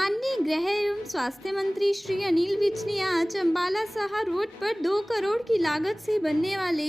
माननीय गृह एवं स्वास्थ्य मंत्री श्री अनिल विज ने आज अम्बाला साहा रोड पर 2 करोड़ की लागत से बनने वाले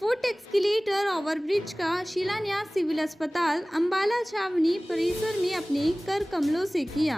फुट एस्केलेटर ओवरब्रिज का शिलान्यास सिविल अस्पताल अम्बाला छावनी परिसर में अपने कर कमलों से किया।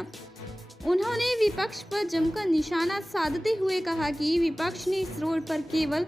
उन्होंने विपक्ष पर जमकर निशाना साधते हुए कहा कि विपक्ष ने इस रोड पर केवल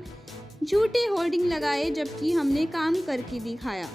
झूठे होर्डिंग लगाए, जबकि हमने काम करके दिखाया।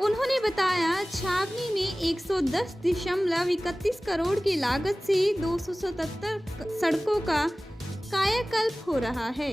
उन्होंने बताया, छावनी में 110.31 करोड़ की लागत से 277 सड़कों का कायाकल्प हो रहा है।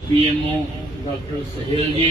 PMO doctor Sahel ji,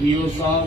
DO साहब,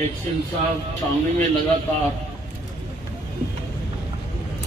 एक्शन साहब, छावनी में लगातार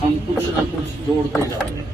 हम कुछ न कुछ जोड़ते जा रहे हैं,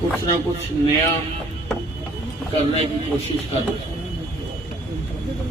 कुछ न कुछ नया करने की कोशिश कर रहे हैं।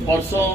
परसों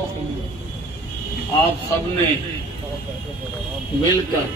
आप सबने मिलकर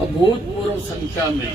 अभूतपूर्व संख्या में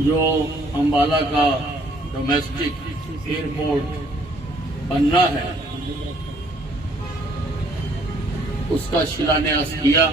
जो अम्बाला का डोमेस्टिक एयरपोर्ट बनना है उसका शिलान्यास किया।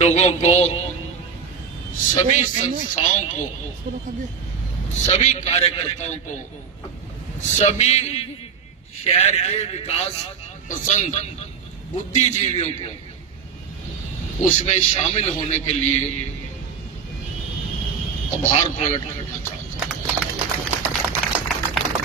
लोगों को, सभी संस्थाओं को, सभी कार्यकर्ताओं को, सभी शहर के विकास पसंद बुद्धिजीवियों को उसमें शामिल होने के लिए आभार प्रकट करना चाहता हूं।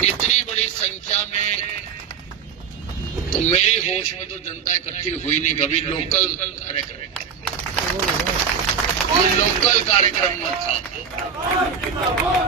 इतनी बड़ी संख्या में तो मेरे होश में तो जनता इकट्ठी हुई नहीं कभी। लोकल कार्यक्रम में था।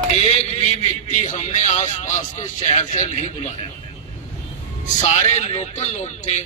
एक भी व्यक्ति हमने आसपास के शहर से नहीं बुलाया, सारे लोकल लोग थे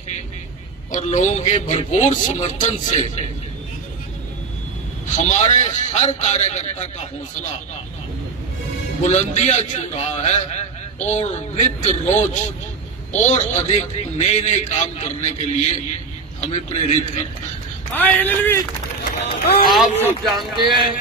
और लोगों के भरपूर समर्थन से हमारे हर कार्यकर्ता का हौसला बुलंदियां छू रहा है और नित्य रोज और अधिक नए नए काम करने के लिए हमें प्रेरित करता है। आप सब जानते हैं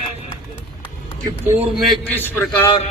कि पूर्व में किस प्रकार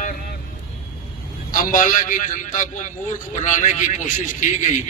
अम्बाला की जनता को मूर्ख बनाने की कोशिश की गई।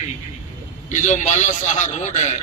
ये जो अम्बाला साहा रोड है,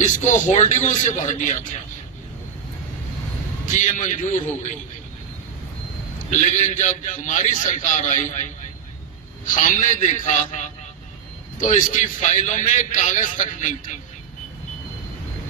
इसको होर्डिंगों से भर दिया था कि ये मंजूर हो गई। लेकिन जब हमारी सरकार आई, हमने देखा तो इसकी फाइलों में कागज तक नहीं था।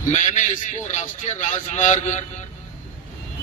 मैंने इसको राष्ट्रीय राजमार्ग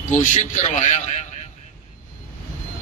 घोषित करवाया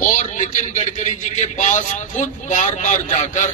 और नितिन गडकरी जी के पास खुद बार बार जाकर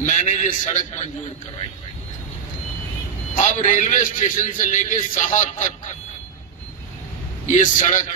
मैंने ये सड़क मंजूर कराई। अब रेलवे स्टेशन से लेकर साहा तक ये सड़क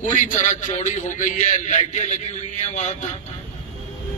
पूरी तरह चौड़ी हो गई है, लाइटें लगी हुई हैं वहां तक,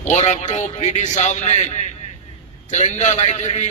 और अब तो पीडी साहब ने तिरंगा लाइटें भी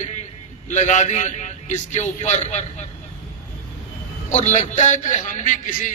लगा दी इसके ऊपर, और लगता है कि हम भी किसी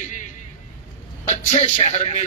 अच्छे शहर में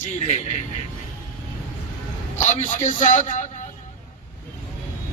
जी रहे हैं। अब इसके साथ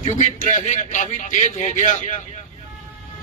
क्योंकि ट्रैफिक काफी तेज हो गया,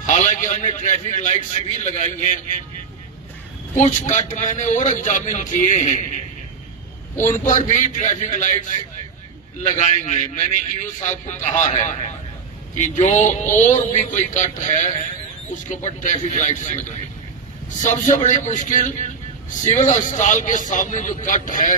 हालांकि हमने ट्रैफिक लाइट्स भी लगाई हैं, कुछ कट मैंने और एग्जामिन किए हैं, उन पर भी ट्रैफिक लाइट्स लगाएंगे। मैंने ईओ साहब को कहा है कि जो और भी कोई कट है उसके ऊपर ट्रैफिक लाइट्स लगाएंगे। सबसे बड़ी मुश्किल सिविल अस्पताल के सामने जो कट है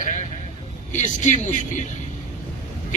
इसकी मुश्किल है।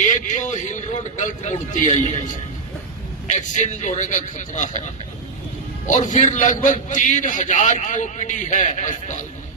एक तो हिल रोड गलत मुड़ती है, ये एक्सीडेंट होने का खतरा है, और फिर लगभग 3000 की ओपीडी है अस्पताल में।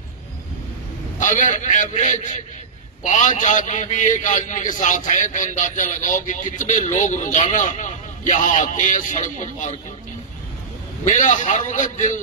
अगर एवरेज 5 आदमी भी एक आदमी के साथ है तो अंदाजा लगाओ कि कितने लोग रोजाना यहाँ आते हैं, सड़क पर पार करते हैं। मेरा हर वक्त दिल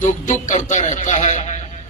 दुख करता रहता है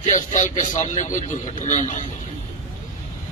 कि अस्पताल के सामने कोई दुर्घटना ना हो।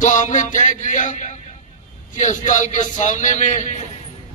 तो हमने तय किया कि अस्पताल के सामने में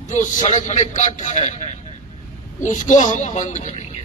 जो सड़क में कट है उसको हम बंद करेंगे।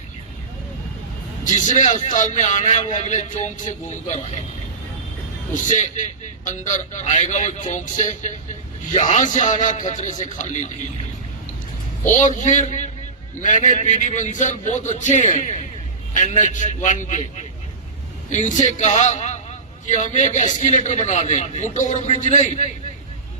जिसने अस्पताल में आना है वो अगले चौक से घूमकर आएगा, उससे अंदर आएगा वो चौक से। यहां से आना खतरे से खाली नहीं है। और फिर मैंने पीडी बंसल बहुत अच्छे हैं NH1 के, इनसे कहा कि हम एक एस्केलेटर बना दें, फुट ओवर ब्रिज नहीं,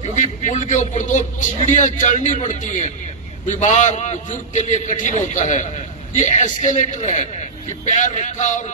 क्योंकि पुल के ऊपर तो सीढ़ियां चढ़नी पड़ती हैं, बीमार बुजुर्ग के लिए कठिन होता है। ये एस्केलेटर है कि पैर रखा और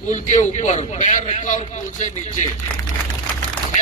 पुल के ऊपर, पैर रखा और पुल से नीचे,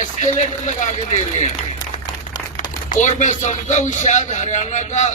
एस्केलेटर लगा के दे रहे हैं। और मैं समझता हूँ शायद हरियाणा का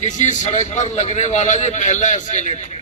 किसी सड़क पर लगने वाला ये पहला एस्केलेटर।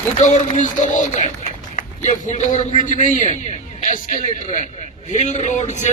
फुट ओवर ब्रिज तो हो जाए, ये फुट ओवर ब्रिज नहीं है, एस्केलेटर है। हिल रोड से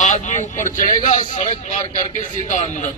आदमी ऊपर चढ़ेगा, सड़क पार करके सीधा अंदर,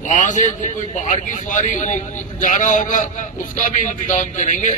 वहां से जो कोई बाहर की सवारी जा रहा होगा उसका भी इंतजाम करेंगे।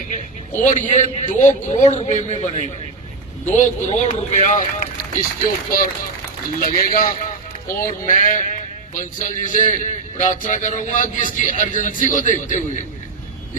और ये 2 करोड़ रुपए में बनेगा, 2 करोड़ रुपया इसके ऊपर लगेगा। और मैं बंसल जी से प्रार्थना करूंगा कि इसकी अर्जेंसी को देखते हुए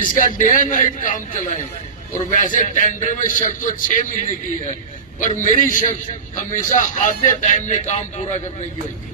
इसका डे एंड नाइट काम चलाएं। और वैसे टेंडर में शर्त तो 6 महीने की है, पर मेरी शर्त हमेशा आधे टाइम में काम पूरा करने की होती है।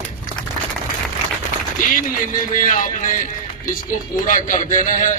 3 महीने में आपने इसको पूरा कर देना है।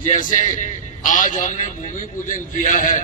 जैसे आज हमने भूमि पूजन किया है,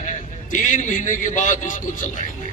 3 महीने के बाद इसको चलाएंगे,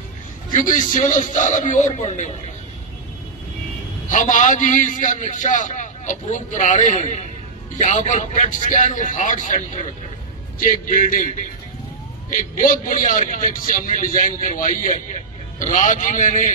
क्योंकि सिविल अस्पताल अभी और बढ़ने वाला है। हम आज ही इसका नक्शा अप्रूव करा रहे हैं। यहाँ पर पेट स्कैन और हार्ट सेंटर की एक बिल्डिंग, एक बहुत बड़ी आर्किटेक्ट से हमने डिजाइन करवाई है। रात ही मैंने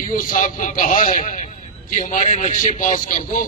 ईओ साहब को कहा है कि हमारे नक्शे पास कर दो,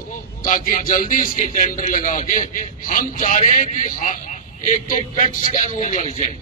ताकि जल्दी इसके टेंडर लगा के, हम चाह रहे हैं कि एक तो पेट स्कैन और लग जाए।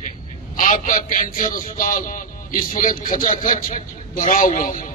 आपका कैंसर अस्पताल इस वक्त खचाखच भरा हुआ है,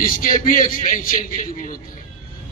इसके भी एक्सपेंशन की जरूरत है।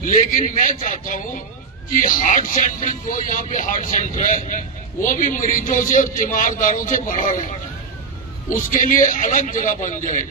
लेकिन मैं चाहता हूं कि हार्ट सेंटर, जो यहाँ पे हार्ट सेंटर है, वो भी मरीजों से और तीमारदारों से भरा रहे, उसके लिए अलग जगह बन जाए।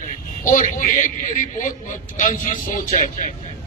और एक मेरी बहुत महत्वाकांक्षी सोच है,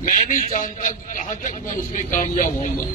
मैं नहीं जानता कहां तक मैं उसमें कामयाब होऊंगा।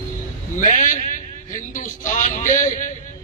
मैं हिंदुस्तान के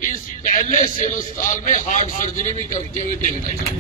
इस पहले सिविल अस्पताल में हार्ट सर्जरी भी करते हुए देखना चाहता हूं,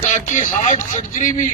ताकि हार्ट सर्जरी भी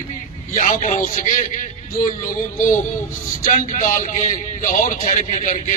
यहाँ पर हो सके। जो लोगों को स्टंट डाल के या और थेरेपी करके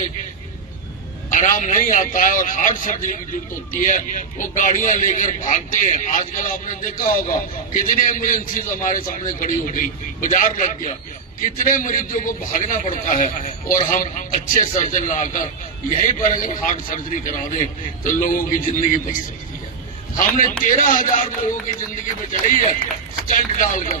आराम नहीं आता है और हार्ट सर्जरी की जरूरत होती है, वो गाड़ियां लेकर भागते हैं। आजकल आपने देखा होगा कितनी एम्बुलेंसेज हमारे सामने खड़ी हो गई, बाजार लग गया, कितने मरीजों को भागना पड़ता है। और हम अच्छे सर्जन लाकर यहीं पर अगर हार्ट सर्जरी करा दें तो लोगों की जिंदगी बच सकती है। हमने 13,000 लोगों की जिंदगी बचाई है स्टंट डालकर।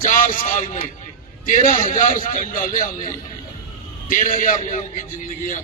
4 साल में 13,000 स्टंट डाले हमने, 13,000 लोगों की जिंदगियां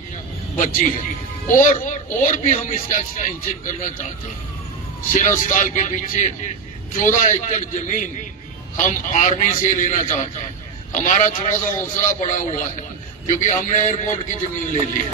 बची है। और भी हम इसका एक्सटेंशन करना चाहते हैं। सिविल अस्पताल के पीछे 14 एकड़ जमीन हम आर्मी से लेना चाहते हैं। हमारा थोड़ा सा हौसला बढ़ा हुआ है, क्योंकि हमने एयरपोर्ट की जमीन ले ली है,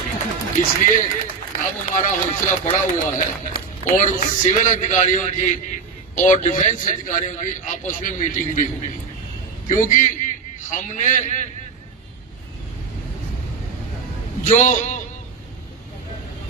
इसलिए अब हमारा हौसला बढ़ा हुआ है। और सिविल अधिकारियों की और डिफेंस अधिकारियों की आपस में मीटिंग भी हुई, क्योंकि हमने जो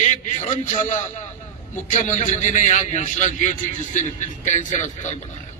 एक धर्मशाला मुख्यमंत्री जी ने यहाँ घोषणा की थी, जिससे कैंसर अस्पताल बनाया था,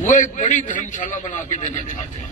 वो एक बड़ी धर्मशाला बना के देना चाहते हैं,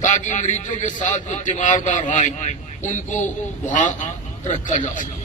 ताकि मरीजों के साथ जो तीमारदार आए उनको वहां रखा जा सके।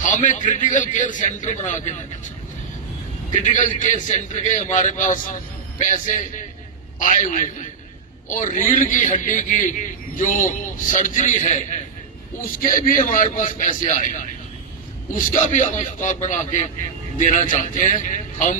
हमें क्रिटिकल केयर सेंटर बना के देना चाहते हैं। क्रिटिकल केयर सेंटर के हमारे पास पैसे आए हुए हैं, और रीढ़ की हड्डी की जो सर्जरी है उसके भी हमारे पास पैसे आए हैं, उसका भी हम अस्पताल बना के देना चाहते हैं। हम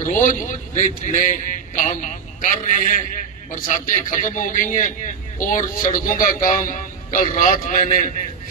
रोज नए काम कर रहे हैं। बरसातें खत्म हो गई हैं और सड़कों का काम कल रात मैंने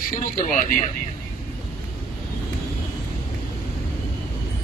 शुरू करवा दिया।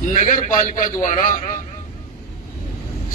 नगर पालिका द्वारा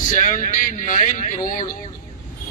79 करोड़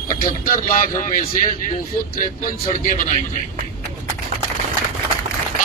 78 लाख रुपए से 253 सड़कें बनाई जाएंगी।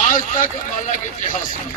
आज तक अम्बाला के इतिहास में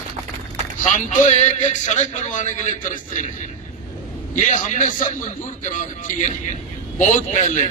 हम तो एक एक सड़क बनवाने के लिए तरसते हैं। ये हमने सब मंजूर करा रखी है बहुत पहले,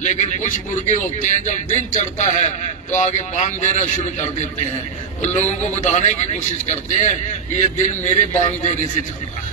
लेकिन कुछ मुर्गे होते हैं जब दिन चढ़ता है तो आगे बांग देना शुरू कर देते हैं और लोगों को बताने की कोशिश करते हैं कि ये दिन मेरे बांग देने से चल रहा है,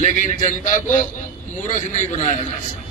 लेकिन जनता को मूर्ख नहीं बनाया जा सकता।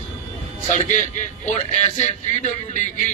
सड़कें और ऐसे पीडब्ल्यूडी की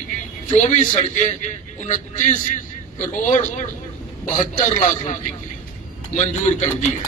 24 सड़कें 29 करोड़ 72 लाख रुपए की मंजूर कर दी है।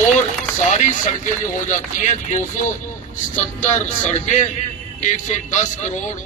और सारी सड़कें जो हो जाती हैं 277 सड़कें 110 करोड़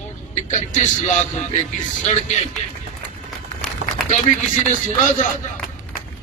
31 लाख रुपए की सड़कें। कभी किसी ने सुना था?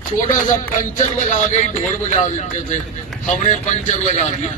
छोटा सा पंचर लगा के ही ढोल बजा देते थे, हमने पंचर लगा दिया।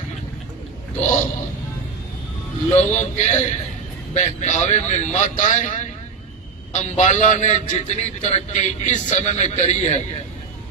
तो लोगों के बहकावे में मत आए। अंबाला ने जितनी तरक्की इस समय में करी है,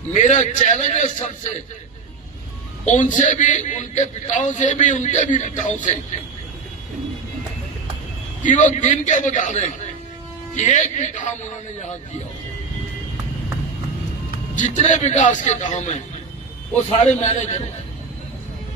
मेरा चैलेंज है सबसे, उनसे भी, उनके पिताओं से भी, उनके भी पिताओं से, कि वो गिन के बता दें कि एक भी काम उन्होंने यहां किया। जितने विकास के काम हैं वो सारे मैंने करवाए।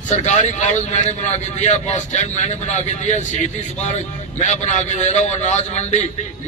सरकारी कॉलेज मैंने बना के दिया, बस स्टैंड मैंने बना के दिया, शहीदी स्मारक मैं बना के दे रहा हूँ, अनाज मंडी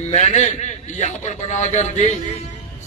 मैंने यहाँ पर बनाकर दी,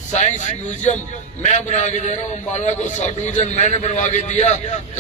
साइंस म्यूजियम मैं बना के दे रहा हूँ, अम्बाला को सब डिवीजन मैंने बनवा के दिया,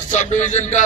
सब डिवीजन का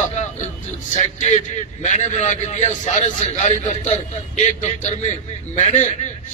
सेक्रेटरीट मैंने बना के दिया, सारे सरकारी दफ्तर एक दफ्तर में मैंने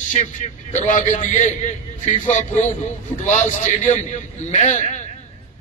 शिफ्ट करवा के दिए, फीफा अप्रूव्ड फुटबॉल स्टेडियम मैं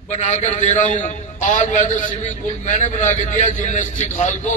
बनाकर दे रहा हूँ, ऑल वेदर स्विमिंग पूल मैंने बना के दिया, जिम्नास्टिक हॉल को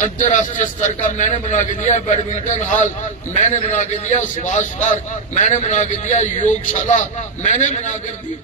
अंतर्राष्ट्रीय स्तर का मैंने बना के दिया, बैडमिंटन हॉल मैंने बना के दिया, सुभाष पार्क मैंने बना के दिया, योगशाला मैंने बना कर दी,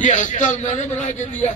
ये अस्पताल मैंने बना के दिया।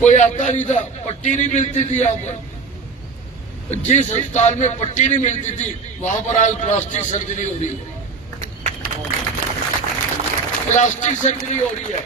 कोई आता नहीं था, पट्टी नहीं मिलती थी यहाँ पर, जिस अस्पताल में पट्टी नहीं मिलती थी वहां पर आज प्लास्टिक सर्जरी हो रही है, प्लास्टिक सर्जरी हो रही है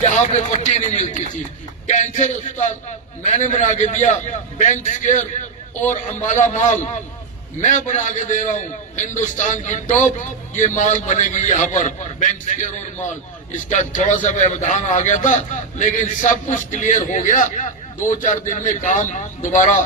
जहां पे पट्टी नहीं मिलती थी। कैंसर अस्पताल मैंने बना के दिया, बैंक स्केयर और अम्बाला मॉल मैं बना के दे रहा हूँ, हिंदुस्तान की टॉप ये मॉल बनेगी यहाँ पर, बैंक स्केयर और मॉल। इसका थोड़ा सा व्यवधान आ गया था, लेकिन सब कुछ क्लियर हो गया, 2-4 दिन में काम दोबारा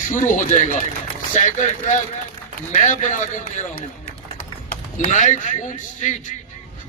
शुरू हो जाएगा। साइकिल ट्रैक मैं बना कर दे रहा हूँ, नाइट फूड स्ट्रीट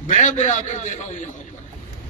मैं बना कर दे रहा हूँ यहाँ पर,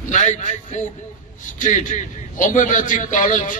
night food street, homeopathic college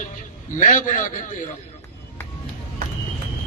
मैं बना कर दे रहा हूँ,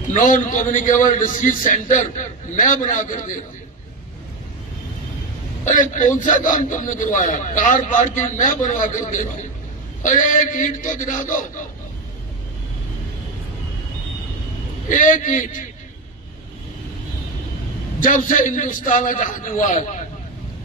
नॉन कम्युनिकेबल डिसीज सेंटर मैं बना कर दे रहा हूँ। अरे कौन सा काम तुमने करवाया? कार पार्किंग मैं बनवा कर दे रहा हूँ। अरे एक ईंट तो गिरा दो, एक ईंट। जब से हिंदुस्तान आजाद हुआ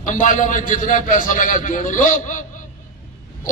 अम्बाला में जितना पैसा लगा जोड़ लो,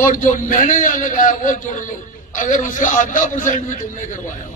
और जो मैंने यहां लगाया वो जोड़ लो, अगर उसका 0.5% भी तुमने करवाया,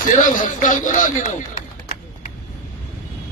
सिर्फ अस्पताल को ना गिनो,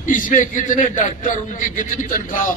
इसमें कितने डॉक्टर, उनकी कितनी तनख्वाह,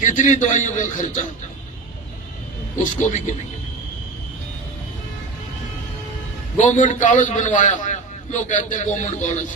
कितनी दवाइयों का खर्चा, उसको भी गिनेंगे। गवर्नमेंट कॉलेज बनवाया, लोग कहते हैं गवर्नमेंट कॉलेज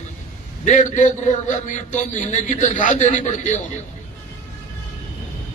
1.5-2 करोड़ रुपया तो महीने की तनख्वाह देनी पड़ती है वहां,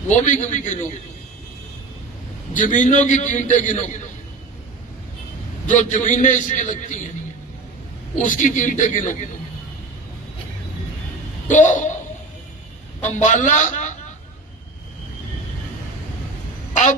वो भी गिनो। जमीनों की कीमतें गिनो, जो जमीनें इसमें लगती हैं उसकी कीमतें गिनो। तो अम्बाला अब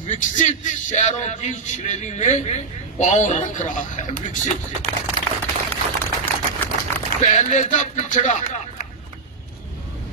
विकसित शहरों की श्रेणी में पांव रख रहा है। विकसित, पहले था पिछड़ा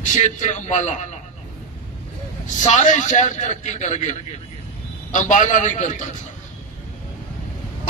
क्षेत्र अम्बाला, सारे शहर तरक्की कर गए, अम्बाला नहीं करता था।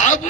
अब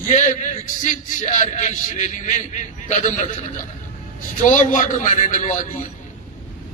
ये विकसित शहर की श्रेणी में कदम रखना जा रहा है। स्टोर वाटर मैंने डलवा दिए,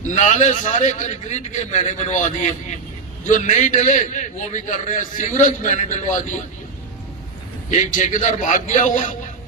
नाले सारे कंक्रीट के मैंने बनवा दिए, जो नहीं डले वो भी कर रहे हैं। सीवरेज मैंने डलवा दिए। एक ठेकेदार भाग गया हुआ,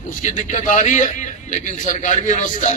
उसकी दिक्कत आ रही है, लेकिन सरकारी व्यवस्था,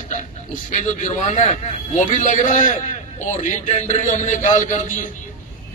उसमें जो जुर्माना है वो भी लग रहा है, और रीटेंडर भी हमने कॉल कर दिए।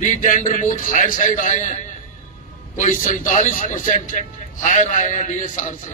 रीटेंडर बहुत हायर साइड आए हैं, कोई 47% हायर आए हैं डीएसआर से,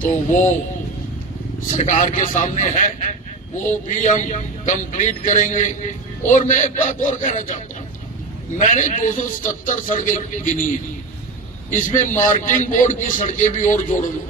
तो वो सरकार के सामने है, वो भी हम कंप्लीट करेंगे। और मैं एक बात और कहना चाहता हूँ, मैंने 277 सड़कें गिनी है, इसमें मार्केटिंग बोर्ड की सड़कें भी और जोड़ लो,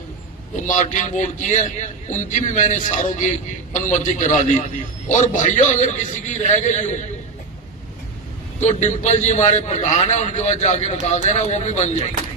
तो मार्केटिंग बोर्ड की है, उनकी भी मैंने सारों की अनुमति करा दी। और भाइयों, अगर किसी की रह गई हो तो डिम्पल जी हमारे प्रधान है, उनके पास जाके बता देना, वो भी बन जाएंगे।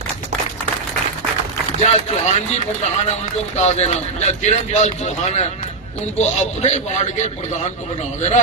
या चौहान जी प्रधान है, उनको बता देना, या किरण पाल चौहान है, उनको अपने वार्ड के प्रधान को बना देना।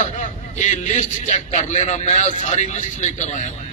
ये लिस्ट चेक कर लेना, मैं सारी लिस्ट लेकर आया हूं।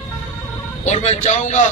और मैं चाहूंगा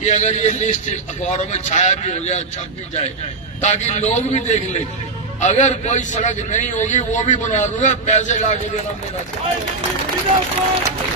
कि अगर ये लिस्ट अखबारों में छाया भी हो जाए, छप भी जाए, ताकि लोग भी देख ले। अगर कोई सड़क नहीं होगी वो भी बना दूंगा, पैसे ला के देना मेरा,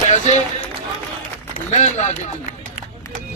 पैसे मैं ला के दूंगा।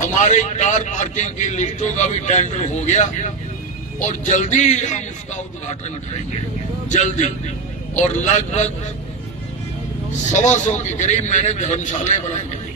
हमारे कार पार्किंग की लिस्टों का भी टेंडर हो गया और जल्दी हम उसका उद्घाटन करेंगे, जल्दी। और लगभग 125 के करीब मैंने धर्मशालाएं बनाई हैं,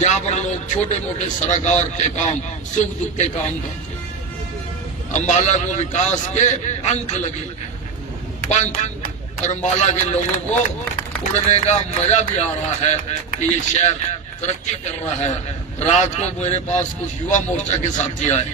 जहां पर लोग छोटे मोटे सरोकार के काम, सुख दुख के काम करते हैं। अम्बाला को विकास के पंख लगे, पंख, और अम्बाला के लोगों को उड़ने का मजा भी आ रहा है कि ये शहर तरक्की कर रहा है। रात को मेरे पास कुछ युवा मोर्चा के साथी आए,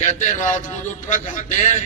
कहते हैं रात को जो ट्रक आते हैं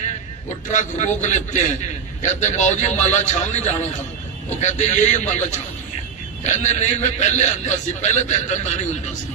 वो ट्रक रोक लेते हैं, कहते बाबूजी अम्बाला छावनी जाना था। वो कहते यही अम्बाला छावनी है। कहते नहीं, मैं पहले आता सी, पहले धंधा नहीं होता सी।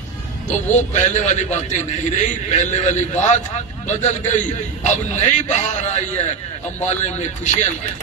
तो वो पहले वाली बातें नहीं रही, पहले वाली बात बदल गई। अब नई बहार आई है, अम्बाले में खुशियां लाई।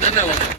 धन्यवाद।